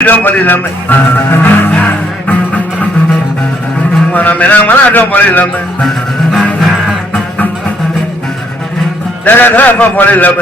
Don't believe them. When I don't believe them. Then I try for believe them.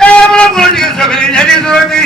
I'm going to use something that is already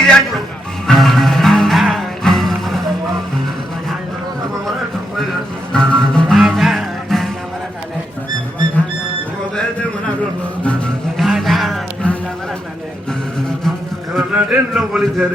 don't believe it.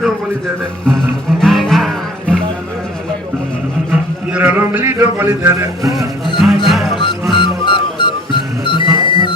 Don't believe it. You're a normally don't believe it.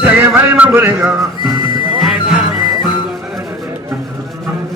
Say, why am I going to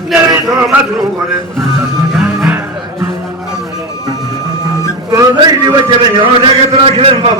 there is no matter what it. Go, lady, what you're doing, I get to kill him for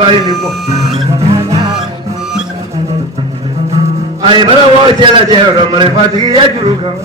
I never watch a jail, my party yet to look up.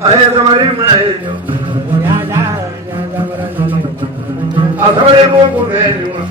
I have the marine. I'll tell you more for anyone.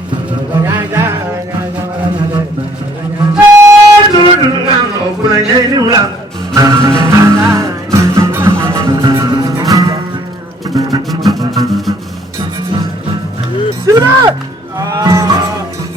Silver!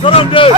Salam day!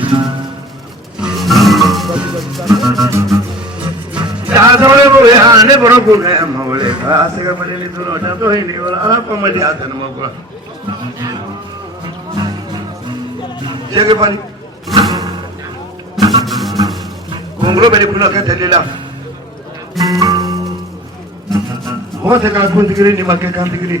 What a country in my country.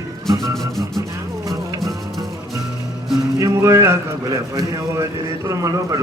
You were a couple of funny over the little Maloba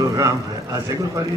as a good party.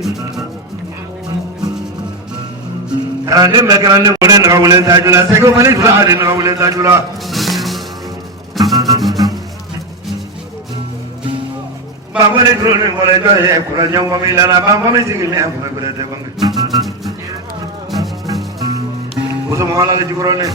I didn't make an important role in Tajula, second one is glad in Raul in Tajula. But when it grew in Volaja, I young woman, and I'm missing me. Was a mala that you were on it.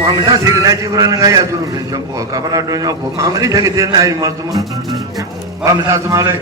I'm just saying that you were on a to jump or cover out on your book. How many take it in? I must. I'm not Male.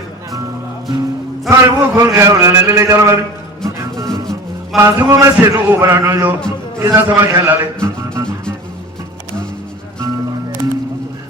Sorry, we'll call her a little later. Mazuma said over on you. Is that my calendar?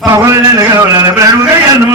I want to go and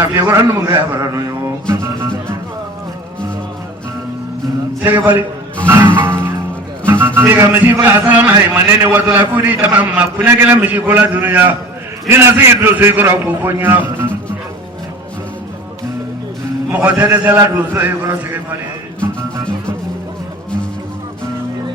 if you were on you. Take a body. Take a Majiba Sama, my name was a Kuri Tamama, Punagala Mijibola Dunia. You know, see it to say for a Pupunia. Mohotella Saladu, so you're going to take a body.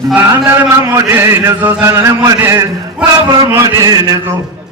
I'm not a model, so son and model, well, model.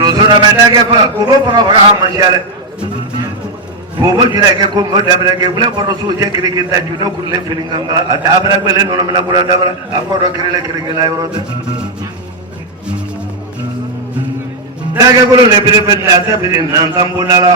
Rosura Managa, Ugo Programma, Ugo, you like a Kumbo, Dabra, for those who take it that you know could live in a Dabra, Belenamana, a photo Kirilla, I wrote it. Dagabolo, Lebin, Nasabin, and Tambunala.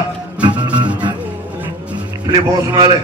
Flipos Male.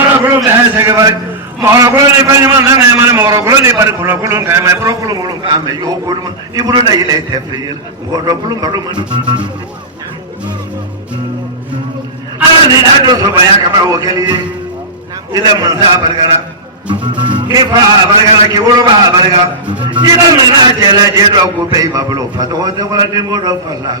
que fa barga que urba barga y no me na chela lleno ocupé bablo fato de para ni moro fala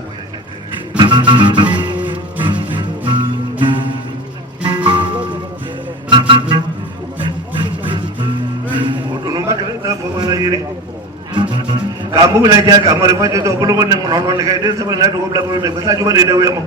kamu lagi kamu lepas itu belum pernah menonton dekat dia sebenarnya dua belas bulan lepas saja cuma dia dewi amu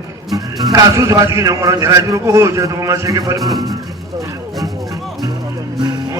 kasus macam ni orang jalan juru koh jadi masih ke paling belum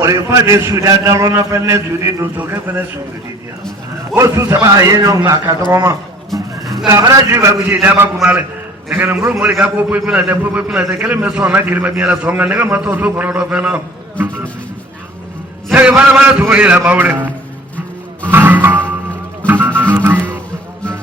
mereka dia sudah dalam apa ni sudah dulu ke mana sudah dia oh susah bahaya ni orang kata mama nggak pernah juga bisa jawab kumale dengan umur mereka pupui pun ada kalau mesra kirim biara songan dengan mata tu kono do pena saya mana tu hilang bawa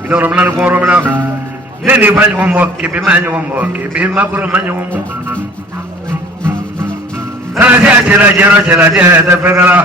Ino romana ko romana neni banyo mo ke be manyo mo ke be makuro manyo mo Tara jera ta pegala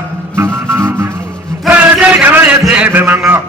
Tara jera kama yete be manga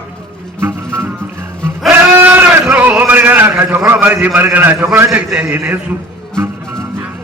Tro barigala ka chokro bari barigala chokro chekte inesu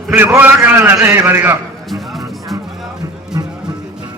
Pele bola kala na re bariga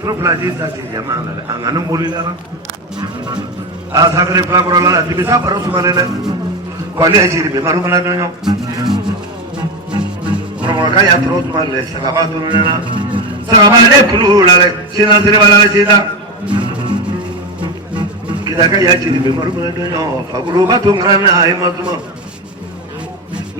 Tro plaji sa si jamana anganu mulila Asakre pelakorola di bisa baru sumarele. Kuali haji di baru mana donyo. Orang kaya terus sumarele. Sakabat turunnya. Sakabat deh puluh lale. Sina sini balale sida. Kita kaya haji di baru mana donyo. Fakuru batu ngerana ayam semua.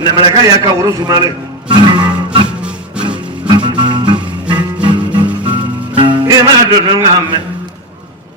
Mereka ya kau urus sumarele. Ini donyo ngamen.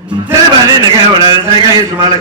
Saya balik negara orang saya kaya semula.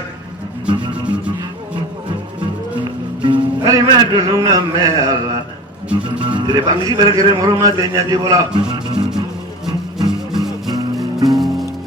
Kali mana dulu ngamel. Jadi pangsi bergerak rumah tanya di bola.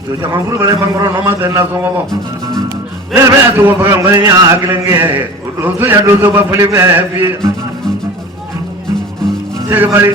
Itu jangan puluh balik pangkoro nama tanya semua. Lepas tu orang banyak akilan ke. Dosa ya dosa bapeli behavi. Saya kembali.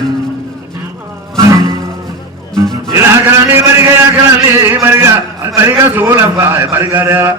Ilakalani bariga suula fa bariga dera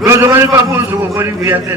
dozo bari babu suko koli biyate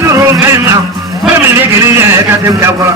duru gaima family kili ya katem kabra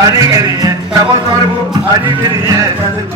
ani kili ya kabor kabor ani kili ya katem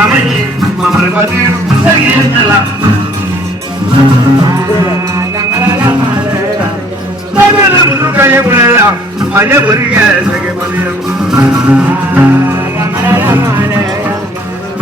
Amani, mama lepas itu, saya nyala. Tapi ada musuh kaya bolehlah, hanya beri kaya saya boleh.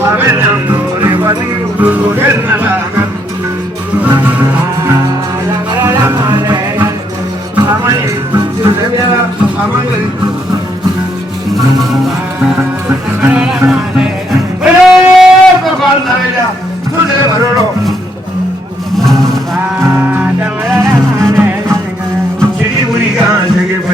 Tapi yang lepas itu, saya nyala. Amani, saya nyala, amani.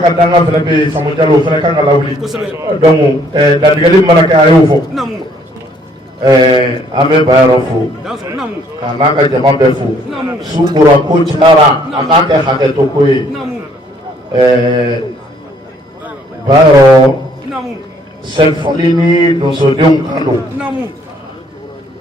Ka danga fana be Samu Jalo fana kan ka lawuli donc dandigali mana kɛ a y'o fɔ an bɛ Bayero fo k'a n'a ka jama bɛɛ fo su kora ko cayara a k'a kɛ hakɛto ko ye Bayero selifali ni donsodenw kan don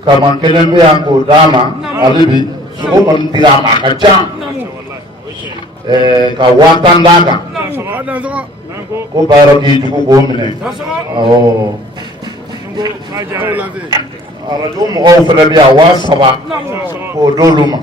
kaman kelen bɛ yan k'o d'a ma hali bi sogo kɔni dira a ma a ka ca ka 1000 d'a kan ko Bayero k'i jugu k'o minɛ arajo mɔgɔw fana bɛ yan 3000 k'o d'olu ma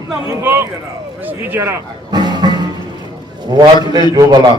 1000 jo b'a la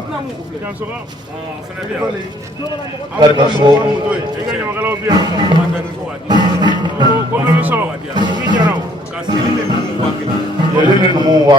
jeli ni numu 1000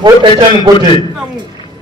ko Etienne Gote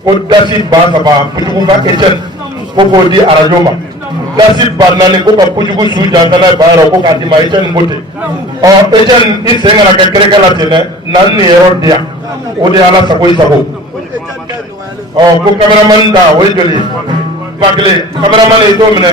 ko dasi ba saba pujugu ka Etienne ko k'o di arajo ma dasi ba 4 ko ka pujugu su jantala Bayero ko k'a di ma Etienne Gote Etienne i sen kana kɛ kɛrɛkɛ la ten dɛ na ni yɔrɔ di yan o de Ala sago i sago ko cameraman da o ye joli ba kelen cameraman i t'o minɛ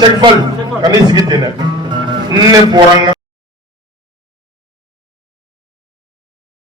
Cheikh Fall ka n'i sigi ten dɛ ne bɔra n ka